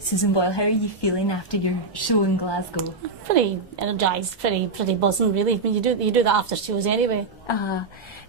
Susan Boyle, how are you feeling after your show in Glasgow? Pretty energised, pretty buzzing really. I mean, you do that after shows anyway.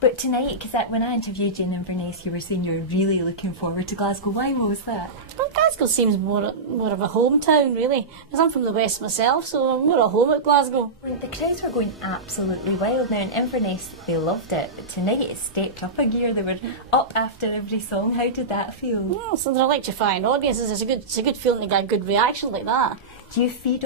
But tonight, because when I interviewed you in Inverness, you were saying you're really looking forward to Glasgow. Why was that? Well, Glasgow seems more of a hometown really. Because I'm from the west myself, so I'm more at home at Glasgow. The crowds were going absolutely wild. Now in Inverness, they loved it. But tonight it stepped up a gear. They were up after every song. How did that feel? Well, so they're electrifying audiences. It's a good feeling to get a good reaction like that. Do you feed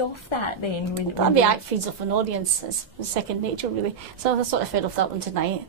off that then? That react feeds off an audience. It's second nature really. So I sort of fed off that one tonight.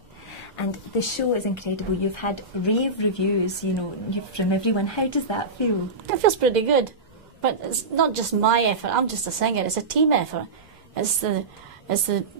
And the show is incredible. You've had rave reviews, from everyone. How does that feel? It feels pretty good. But it's not just my effort. I'm just a singer. It's a team effort. It's the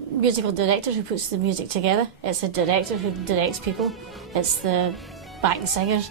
musical director who puts the music together. It's the director who directs people. It's the backing singers.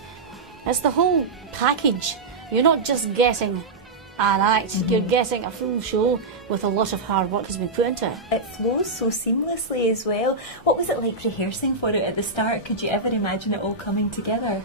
It's the whole package. You're not just getting an act, you're getting a full show with a lot of hard work has been put into it. It flows so seamlessly as well. What was it like rehearsing for it at the start? Could you ever imagine it all coming together?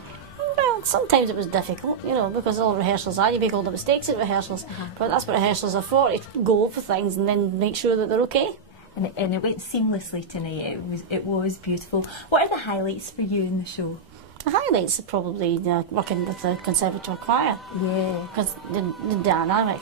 Well, sometimes it was difficult, because all rehearsals are. You make all the mistakes at rehearsals, but that's what rehearsals are for, to go for things and then make sure that they're okay. And it went seamlessly tonight. It was beautiful. What are the highlights for you in the show? The highlights are probably working with the conservatoire choir. Yeah. Because the dynamic,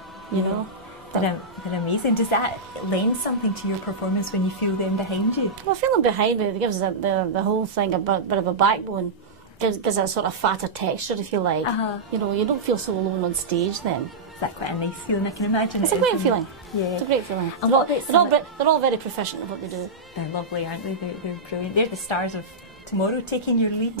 They're amazing. Does that lend something to your performance when you feel them behind you? Well, feeling behind me, it gives the whole thing a bit of a backbone. Gives a sort of fatter texture, if you like. You don't feel so alone on stage then. Is that quite a nice feeling? I can imagine it's a great feeling. Yeah. It's a great feeling. And they're all very proficient at what they do. They're lovely, aren't they? They're brilliant. They're the stars of tomorrow, taking your lead.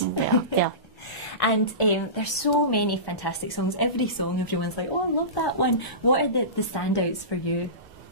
Yeah. And there's so many fantastic songs. Every song, everyone's like, oh, I love that one. What are the standouts for you?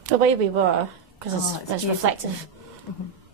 The Way We Were, because it's reflective.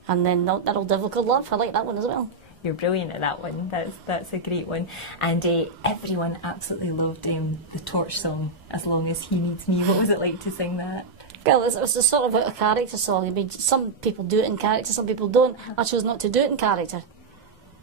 And then That Old Devil Called Love, I like that one as well. You're brilliant at that one. That's a great one. And everyone absolutely loved the Torch song, As Long As He Needs Me. What was it like to sing that? Well, it was a sort of a character song. I mean, some people do it in character, some people don't. I chose not to do it in character.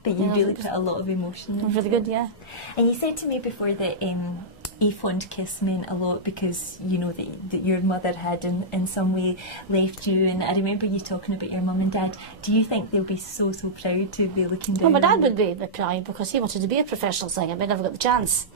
But you really put a lot of emotion into it. Really good, yeah. And you said to me before that a fond kiss meant a lot because that your mother had in some way left you, and I remember you talking about your mum and dad. Do you think they'll be so proud to be looking down? Well, my dad would be proud because he wanted to be a professional singer but never got the chance.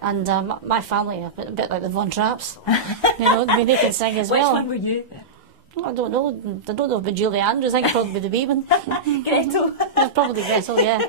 And my family are a bit like the Von Trapps. They can sing as well. Which one were you? I don't know. I don't know about Julie Andrews. I think probably the wee one. Gretel. Probably Gretel, yeah.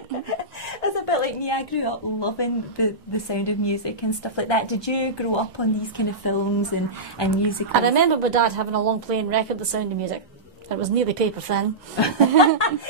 It's a bit like me. I grew up loving the sound of music and stuff like that. Did you grow up on these kind of films and musicals? I remember my dad having a long playing record, The Sound of Music. It was nearly paper thin.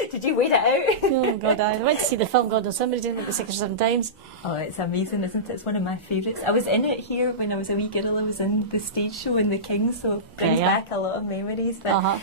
Did you wait it out? Oh God, I went to see the film God Knows Somebody maybe 6 or 7 times. Oh, it's amazing, isn't it? It's one of my favourites. I was in it here when I was a wee girl. I was in the stage show in the Kings, so it brings back a lot of memories. But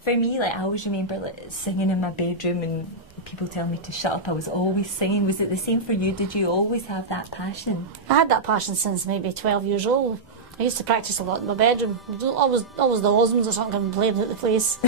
for me, I always remember singing in my bedroom and people tell me to shut up. I was always singing. Was it the same for you? Did you always have that passion? I had that passion since maybe 12 years old. I used to practice a lot in my bedroom. Always the Osmonds or something playing at the place,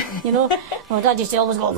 My dad used to always go,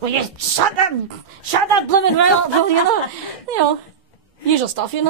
"Will you shut that blooming right up?" Usual stuff, Well,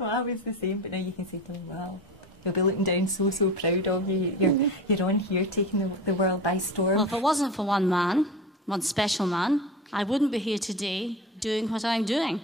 I was the same, but now you can say to me, "Wow, you'll be looking down so proud of you. You're on here taking the world by storm." Well, if it wasn't for one man, one special man, I wouldn't be here today doing what I'm doing.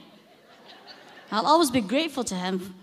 I'll always be grateful to him,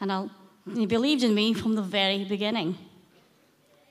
and he believed in me from the very beginning.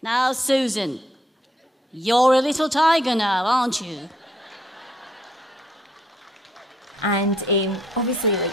Now, Susan, you're a little tiger now, aren't you? And obviously, there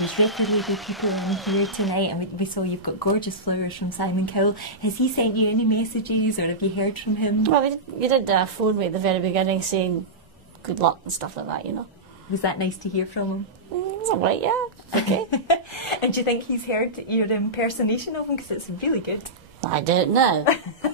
was record label people in here tonight, and we saw you've got gorgeous flowers from Simon Cowell. Has he sent you any messages, or have you heard from him? Well, he did phone me at the very beginning saying good luck and stuff like that, Was that nice to hear from him? It's all right, yeah. Okay. And do you think he's heard your impersonation of him? Because it's really good. I don't know.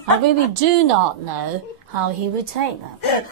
I really do not know how he would take that.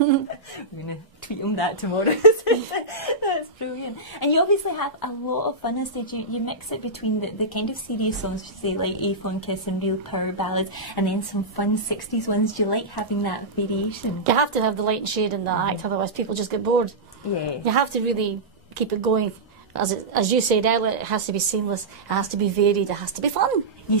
We're going to tweet him that tomorrow. That's brilliant. And you obviously have a lot of fun on stage. You mix it between the kind of serious songs, you say, like A Fond Kiss and real power ballads, and then some fun 60s ones. Do you like having that variation? You have to have the light and shade in the act, otherwise people just get bored. Yeah. You have to really keep it going As you said earlier, it has to be seamless, it has to be varied, it has to be fun. You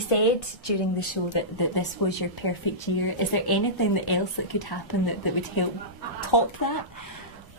said during the show that this was your perfect year. Is there anything else that could happen that would help top that?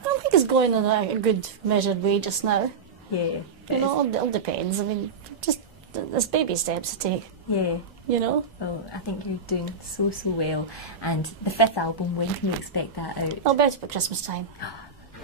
I think it's going in a good measured way just now. Yeah. You know, it all depends. I mean, just there's baby steps to take. Yeah. You know? Well, I think you're doing so well. And the 5th album, when can we expect that out? About Christmas time.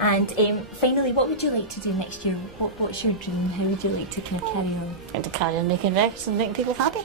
And finally, what would you like to do next year? What's your dream? How would you like to kind of carry on? And to carry on making records and making people happy,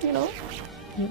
you know.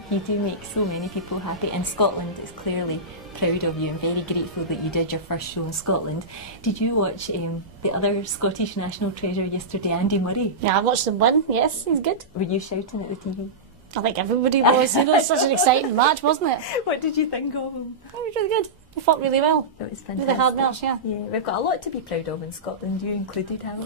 You do make so many people happy, and Scotland is clearly proud of you and very grateful that you did your first show in Scotland. Did you watch the other Scottish national treasure yesterday, Andy Murray? Yeah, I watched him win, yes, he's good. Were you shouting at the TV? I think everybody was, you know, it's such an exciting match, wasn't it? What did you think of him? It was really good. He fought really well. It was fantastic. Really hard match, yeah. Yeah, we've got a lot to be proud of in Scotland, you included, haven't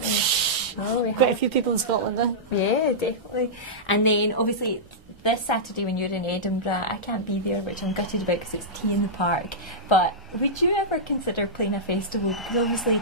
we? Oh, Quite a few people in Scotland, Yeah, definitely. And then, obviously, this Saturday when you're in Edinburgh, I can't be there, which I'm gutted about because it's Tea in the Park. But would you ever consider playing a festival? Because obviously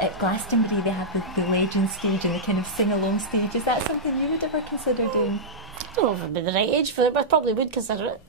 at Glastonbury they have the Legend stage and the kind of sing-along stage. Is that something you would ever consider doing? I don't know if I'd be the right age for it, but I probably would consider it.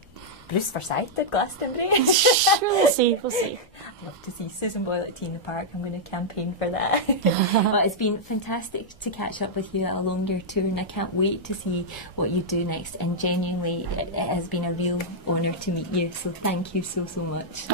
Bruce Forsyth at Glastonbury. We'll see. I'd love to see Susan Boyle at Tea in the Park. I'm going to campaign for that. But it's been fantastic to catch up with you along your tour, and I can't wait to see what you do next. And genuinely, it has been a real honour to meet you. So thank you so much.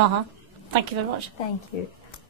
Thank you very much. Thank you.